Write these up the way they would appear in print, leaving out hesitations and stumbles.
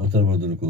محترم اوردونکو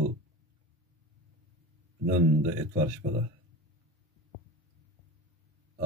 نن د اتوار شپه ده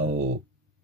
او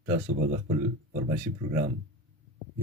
تاسو به د خپل فرمایشي پروګرام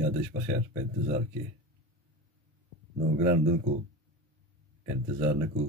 یادش په خیر په انتظار کې نو ګران اوردونکو انتظار نکو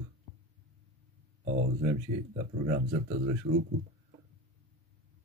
او زم چې دا پروګرام زر ته زر شروع کو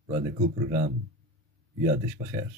وړاندې کو پروګرام یادش په خیر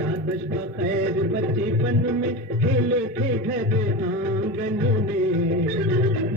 यादश बखैर बचपन में खेले थे घर आंगन में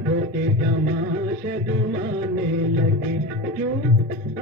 होते तमाशा घुमाने लगे क्यों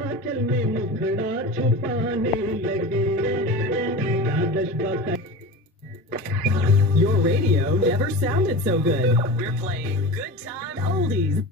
आंचल में मुखड़ा छुपाने लगे यादश बखैर Your radio never sounded so good. We're playing good time oldies.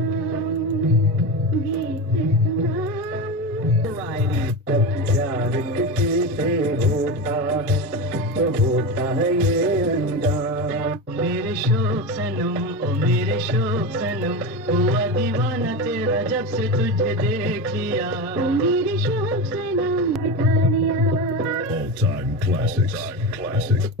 All-time classics.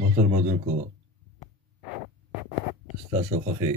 محترم اوردونکو ستاسو خوښي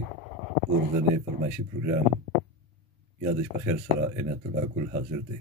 ورځنی فرمایشي پروګرام یادش په خیر سره عنایت الله ګل حاضر دی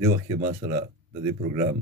د وخت ما سره د دې پروګرام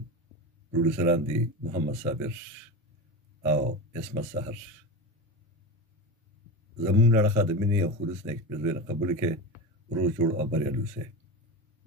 پروډوسران دي محمد صابر او اسمت سحر زموږ لړخه د مینې او خلوص نه اکسپریس قبول کې روز جوړ او بریالي سه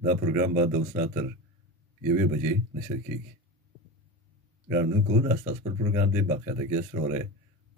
دا پروګرام به د اوسناتر 1 بجې نشر کیږي ګرانو کو دا تاسو پر پروګرام دی باقاعده کې سره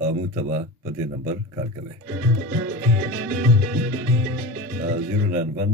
او متبا په دې نمبر کار کوي 091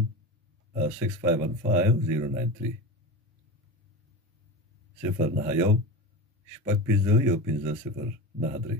6515 093 091 6515 093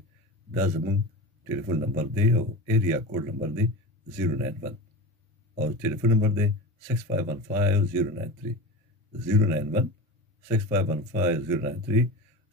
دا زمون ټلیفون نمبر دی او ایریا کوډ نمبر دی 091 او ټلیفون نمبر دی 6515 093 091 6515 093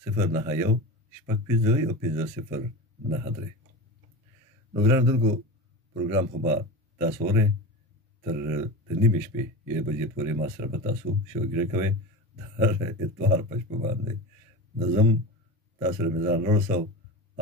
091 6515 093 نو ګران اوردونکو پروګرام خو به تاسو ورې تر نیمې شپې 1 بجې پورې ما سره به تاسو شوګیره کوئ د اتوار په شپه باندې نظم تاسو له میزان ورسو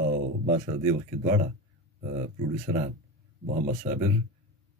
او ما سره دی وخت دواړه پروډوسران محمد صابر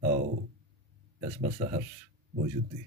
او اسمت سحر موجود دي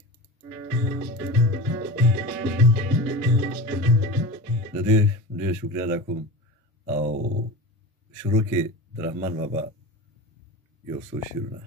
د دې ډېر شکریہ ادا کوم او شروع کې د رحمان بابا یو څو شعرونه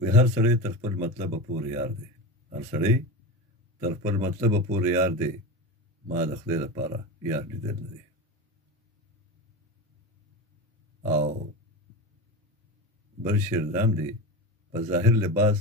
وی هر سړی تر خپل مطلب پورې یار دی هر سړی تر خپل مطلب پورې یار دی ما د خدای لپاره یار لیدل نه دی او بل شعر دام دی په ظاهر لباس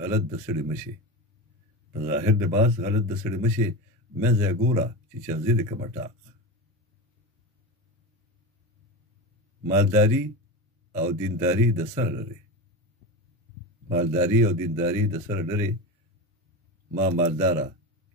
غلط د سړي مشي په ظاهر لباس غلط د سړي مشي مې زه ګوره چې چنځي د کمټاق مالداری او دینداری د سره لري مالداری او دینداری د سره لري ما مالدارا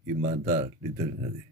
ایماندار لیدل نه دی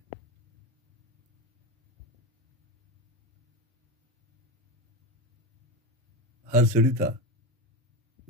هر سړی ته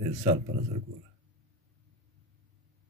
انسان په نظر ګوره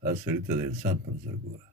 هر سړي ته د انسان په نظر ګوره،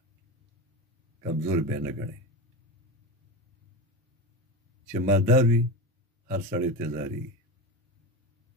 کمزوري به یې نه ګڼې. چې مالدار وي هر سړی ته زارېږي،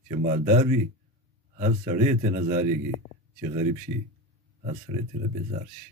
چې مالدار وي هر سړی ته نه زارېږي، چې غریب شي هر سړی ته نه بیزار شي.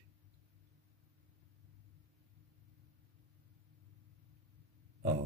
او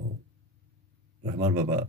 رحمان بابا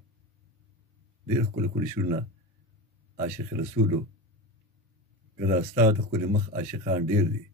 ډېر ښکلي ښکلي شعرونه عاشق رسولو، که دا ستا د ښکلي مخ عاشقان ډېر دي،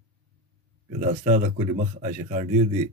که دا ستا د ښکلي مخ عاشقان ډېر دي،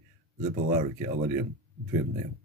زه په واړو کې اول یم دویم نه یم.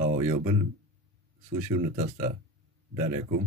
او یو بل څو شعرونه تاسو ته ډالۍ کوم.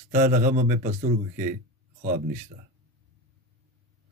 ستا له غمه مې په سترګو کې خواب نشته،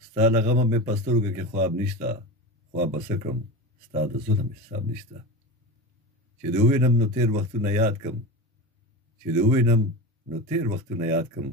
ستا له غمه مې په سترګو کې خواب نشته، خواب به څه کړم ستا د ظلم حساب نشته. چې د ووینم نو تېر وختونه یاد کم، چې د ووینم نو تېر وختونه یاد کم،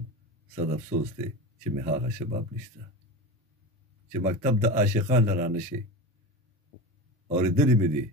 صد افسوس دی چې مې هغه شباب نشته. چې مکتب د عاشقان له رانه شي، اورېدلې مې دي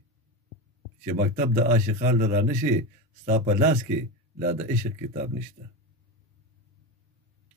چې مکتب د عاشقان له رانه شي، ستا په لاس کې لا د عشق کتاب نشته.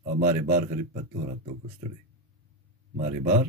او مارې بار غریب پتلو راتلو ستړی، مارې بار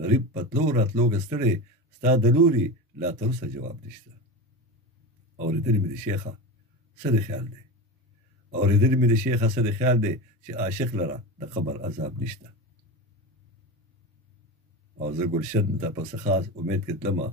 غریب پتلو راتلو ستړی، ستا د لوري لا تر اوسه جواب نشته. اورېدلې مې د شیخه څه د خیال دی، اورېدلې مې د شیخه څه د خیال دی، چې عاشق لره د قبر عذاب نشته. او زه ګلشن ته په څه خاص امید کې تلمه،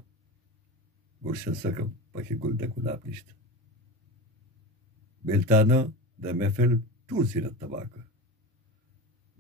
ګلشن څه کم پکې ګل د ګلاب نشته. بیلتانه د محفل ټول زینت تباه کړ،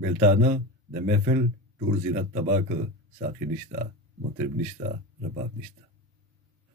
بیلتانه د محفل ټول زینت تباه کړ، ساقي نشته، مطرب نشته، رباب نشته.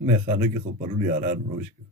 میخانه کې خو پرون یارانو نوش کړ،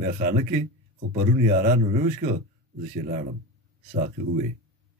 میخانه کې خو پرون یارانو نوش کړ، زه چې لاړم ساقي ووې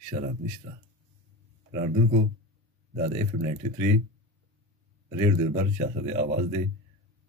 شراب نشته. راندونکو دا د FM 93 ریډیو دلبر چا سره آواز دی،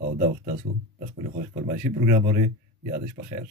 او دا وخت تاسو د خپل خوښ فرمایشي پروګرام اورئ. یادش بخیر.